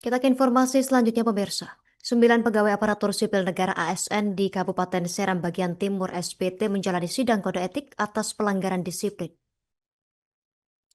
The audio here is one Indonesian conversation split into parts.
Kita ke informasi selanjutnya pemirsa. 9 pegawai aparatur sipil negara ASN di Kabupaten Seram bagian Timur SBT menjalani sidang kode etik atas pelanggaran disiplin.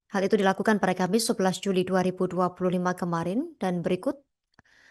Hal itu dilakukan pada Kamis 11 Juli 2025 kemarin dan berikut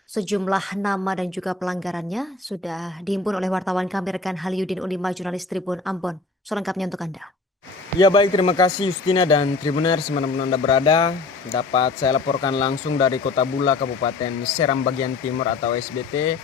sejumlah nama dan juga pelanggarannya sudah dihimpun oleh wartawan kami rekan Haliudin Unima jurnalis Tribun Ambon. Selengkapnya untuk Anda. Ya baik, terima kasih Justina dan Tribuners dimanapun Anda berada. Dapat saya laporkan langsung dari Kota Bula, Kabupaten Seram bagian Timur atau SBT,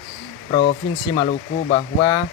Provinsi Maluku bahwa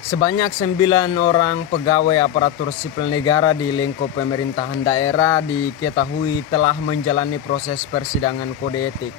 sebanyak 9 orang pegawai aparatur sipil negara di lingkup pemerintahan daerah diketahui telah menjalani proses persidangan kode etik.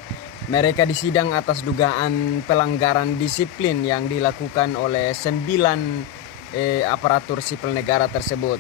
Mereka disidang atas dugaan pelanggaran disiplin yang dilakukan oleh 9 aparatur sipil negara tersebut.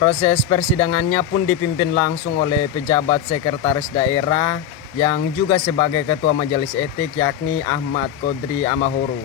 Proses persidangannya pun dipimpin langsung oleh pejabat sekretaris daerah yang juga sebagai ketua majelis etik yakni Ahmad Kodri Amahoro.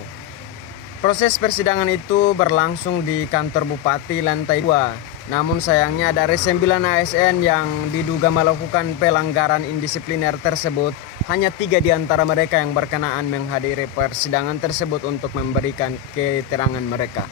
Proses persidangan itu berlangsung di kantor Bupati lantai 2. Namun sayangnya dari 9 ASN yang diduga melakukan pelanggaran indisipliner tersebut, hanya 3 di antara mereka yang berkenaan menghadiri persidangan tersebut untuk memberikan keterangan mereka.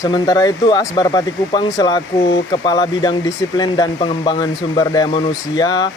Sementara itu, Asbar Pati Kupang selaku Kepala Bidang Disiplin dan Pengembangan Sumber Daya Manusia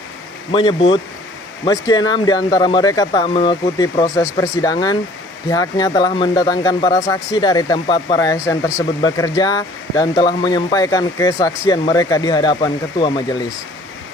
menyebut meski 6 di antara mereka tak mengikuti proses persidangan, pihaknya telah mendatangkan para saksi dari tempat para ASN tersebut bekerja dan telah menyampaikan kesaksian mereka di hadapan Ketua Majelis.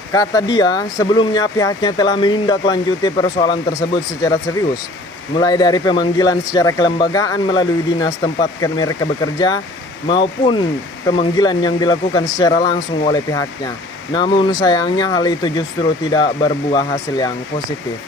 Kata dia, sebelumnya pihaknya telah menindaklanjuti persoalan tersebut secara serius, mulai dari pemanggilan secara kelembagaan melalui dinas tempat mereka bekerja maupun pemanggilan yang dilakukan secara langsung oleh pihaknya. Namun sayangnya hal itu justru tidak berbuah hasil yang positif.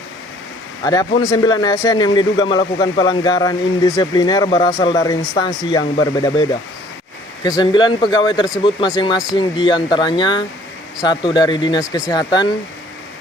Adapun 9 ASN yang diduga melakukan pelanggaran indisipliner berasal dari instansi yang berbeda-beda. Ke-9 pegawai tersebut masing-masing diantaranya 1 dari Dinas Kesehatan,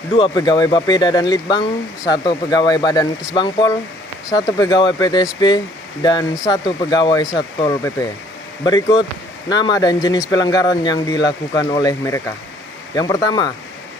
2 pegawai Bapeda dan Litbang, 1 pegawai Badan Kesbangpol, 1 pegawai PTSP, dan 1 pegawai Satpol PP. Berikut nama dan jenis pelanggaran yang dilakukan oleh mereka. Yang pertama,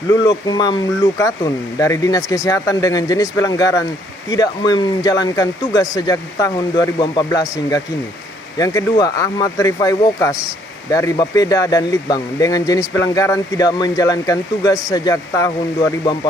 Luluk Mamlukatun dari Dinas Kesehatan dengan jenis pelanggaran tidak menjalankan tugas sejak tahun 2014 hingga kini. Yang kedua, Ahmad Rifai Wokas dari Bapeda dan Litbang dengan jenis pelanggaran tidak menjalankan tugas sejak tahun 2014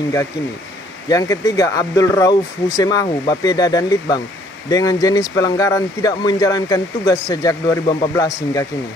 hingga kini. Yang ketiga, Abdul Rauf Husemahu Bapeda dan Litbang dengan jenis pelanggaran tidak menjalankan tugas sejak 2014 hingga kini.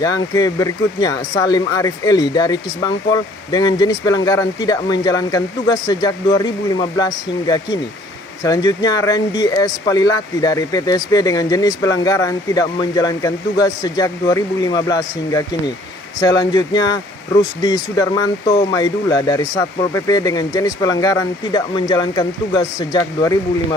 Yang berikutnya, Salim Arif Eli dari Kisbangpol dengan jenis pelanggaran tidak menjalankan tugas sejak 2015 hingga kini. Selanjutnya, Randy S. Palilati dari PTSP dengan jenis pelanggaran tidak menjalankan tugas sejak 2015 hingga kini. Selanjutnya, Rusdi Sudarmanto Maidula dari Satpol PP dengan jenis pelanggaran tidak menjalankan tugas sejak 2015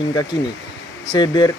hingga kini.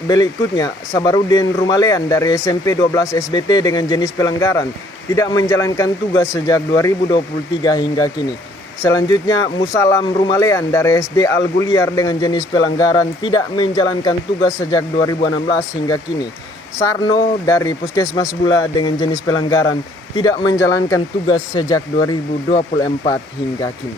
Berikutnya, Sabarudin Rumalean dari SMP 12 SBT dengan jenis pelanggaran tidak menjalankan tugas sejak 2023 hingga kini. Selanjutnya, Musalam Rumalean dari SD Al Guliar dengan jenis pelanggaran tidak menjalankan tugas sejak 2016 hingga kini. Sarno dari Puskesmas Bula dengan jenis pelanggaran tidak menjalankan tugas sejak 2024 hingga kini.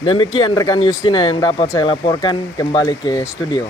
Demikian rekan Justina yang dapat saya laporkan, kembali ke studio.